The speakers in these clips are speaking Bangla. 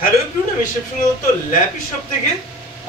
হ্যালো এভরিওয়ান, আমি শিবসুন্দর দত্ত ল্যাপি শপ থেকে।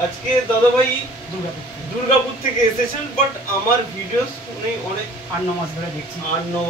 আজকে দাদা ভাই দুর্গাপুর থেকে এসেছেন, বাট আমার ভিডিওস উনি অনেক 8-9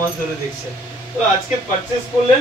মাস ধরে দেখছেন। তো আজকে পারচেজ করলেন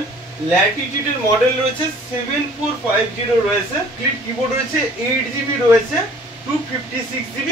ল্যাটিটিউডের মডেল রয়েছে 7450 রয়েছে, ক্লিপ কিবোর্ড রয়েছে, 8GB রয়েছে, 256GB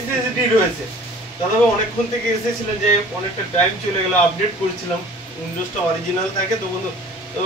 SSD রয়েছে। দাদা ভাই অনেকক্ষণ থেকে এসেছিলেন, যে অনেকটা টাইম চলে গেল, আপডেট করছিলাম। উইন্ডোজটা অরিজিনাল থাকে তো বন্ধু, তো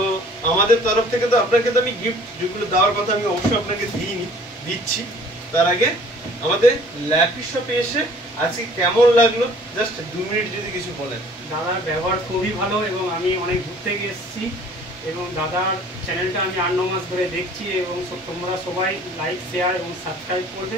আমাদের তরফ থেকে তো আপনাকে তো আমি গিফট যেগুলো দেওয়ার কথা আমি অবশ্যই আপনাকে দিচ্ছি। তার আগে আমাদের ল্যাপি শপে এসে আজকে কেমন লাগলো জাস্ট 2 মিনিট যদি কিছু বলেন। দাদার ব্যবহার খুবই ভালো এবং আমি অনেক দূর থেকে এসেছি এবং দাদার চ্যানেলটা আমি 8-9 মাস ধরে দেখছি এবং তোমরা সবাই লাইক, শেয়ার এবং সাবস্ক্রাইব করবে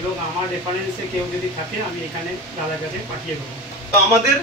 এবং আমার রেফারেন্সে কেউ যদি থাকে আমি এখানে দাদার কাছে পাঠিয়ে দেবো। তো আমাদের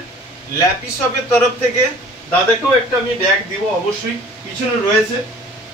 ল্যাপি শপের তরফ থেকে দাদাকেও একটা আমি ব্যাগ দিব, অবশ্যই পিছনে রয়েছে।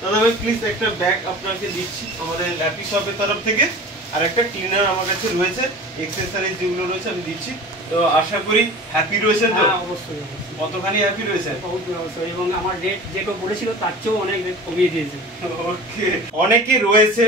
দাদা ভাই প্লিজ একটা ব্যাগ আপনাকে দিচ্ছি আমাদের ল্যাপি শপের তরফ থেকে, আর একটা ক্লিনার আমার কাছে রয়েছে, এক্সেসরিজ যেগুলো রয়েছে আমি দিচ্ছি। তো আশা করি হ্যাপি রয়েছে তো? অবশ্যই। কতখানি হ্যাপি রয়েছে? অবশ্যই, এবং আমার রেট যেটা বলেছিল তার চেয়েও অনেক রেট কমিয়ে দিয়েছে। ওকে, অনেকে রয়েছে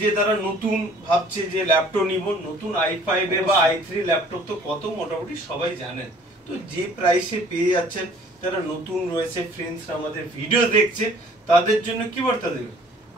যে তারা নতুন ভাবছে যে ল্যাপটপ নিব, নতুন i5 এর বা i3 ল্যাপটপ তো কত মোটামুটি সবাই জানেন। তো যে প্রাইসে পেয়ে যাচ্ছেন, যারা নতুন রয়েছে ফ্রেন্ডস আমাদের ভিডিও দেখছে, তাদের জন্য কি বার্তা দেবে?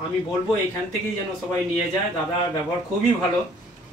আমি বলবো এখান থেকেই যেন সবাই নিয়ে যায়, দাদার ব্যবহার খুবই ভালো,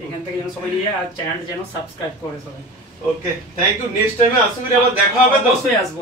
এখান থেকে যেন সবাই নিয়ে যায়, আর চ্যানেলটা যেন সাবস্ক্রাইব করে সবাই। ওকে, থ্যাংক ইউ। নেক্সট টাইমে আশা করি আবার দেখা হবে তো? অবশ্যই আসবো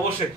অবশ্যই।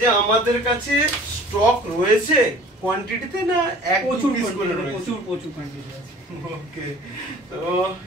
যে আমাদের কাছে স্টক রয়েছে কোয়ান্টিটিতে না এক পিস করে রয়েছে? প্রচুর কোয়ান্টিটি আছে। ওকে, তো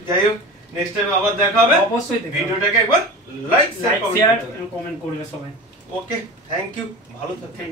যাই হোক, নেক্সট টাইম আবার দেখা হবে। অবশ্যই ভিডিওটাকে একবার লাইক শেয়ার কমেন্ট করবে সবাই। ওকে, থ্যাংক ইউ, ভালো থাকবেন।